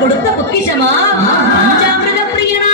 கொடுத்த பொக்கிஷமா பஞ்சாமிரத பிரியனா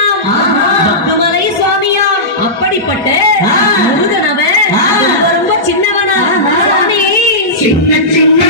பக்தமலை சுவாமியா அப்படிப்பட்ட முருகனவன் ரொம்ப சின்னவனா சின்ன சின்ன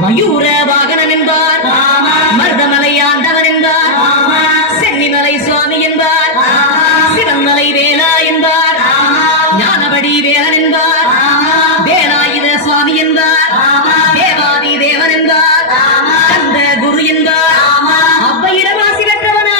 மயூர வாகனன் என்பார் மருதமலை ஆண்டவன் என்பார் சென்னிமலை சுவாமி என்பார் சிவன்மலை வேலா என்பார் ஞானபடி வேலன் என்பார் வேலாயுத சுவாமி என்பார் தேவாதி தேவன் என்பார் கந்த குரு என்பார் அவ்வையிடம் ஆசி பெற்றவனா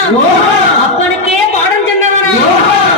அப்பனுக்கே பாடம் சென்றவனா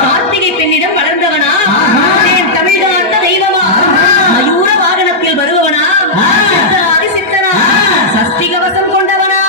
கார்த்திகை பெண்ணிடம் வளர்ந்தவனா தமிழ்நாட்ட தெய்வமா மயூர வாகனத்தில் வருபவனா சஷ்டிகவசம் கொண்டவனா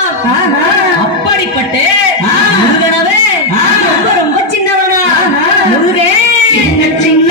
அப்படிப்பட்டு முருகனவே ரொம்ப ரொம்ப சின்னவனா முருகே சின்ன சின்ன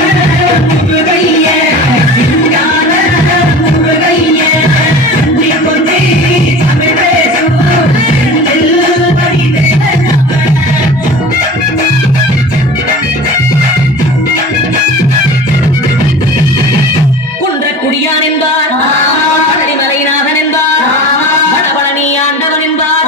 முருகைய சிங்கார முருகைய கொண்டே தமிழ் பேசும் குன்ற குடியான் என்பார் மலைநாதன் என்பார் ஆண்டவன் என்பார்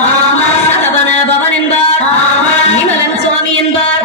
சரவண பவன் என்பார் நிமலன் சுவாமி என்பார்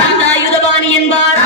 தண்டாயுதபாணி என்பார்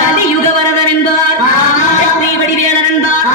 கலியுக வரதன் என்பார் வெற்றி வேலன் என்பார்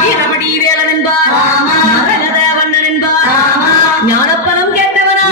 வீரபடி வேலன் என்பார் நரகத வண்ணன் என்பார் ஞானப்பலம் கேட்டவனா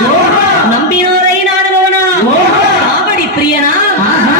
நம்பினோரை நாடுபவனா காவடி பிரியனா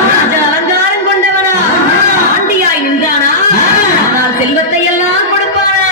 ராஜ அலங்காரம் கொண்டவனா ஆண்டியாய் நின்றானா ஆனால் செல்வத்தை எல்லாம் கொடுப்பானா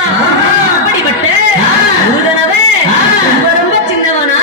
அப்படிப்பட்ட முருகனவே ரொம்ப ரொம்ப சின்னவனா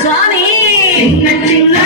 சுவாமி சின்ன சின்ன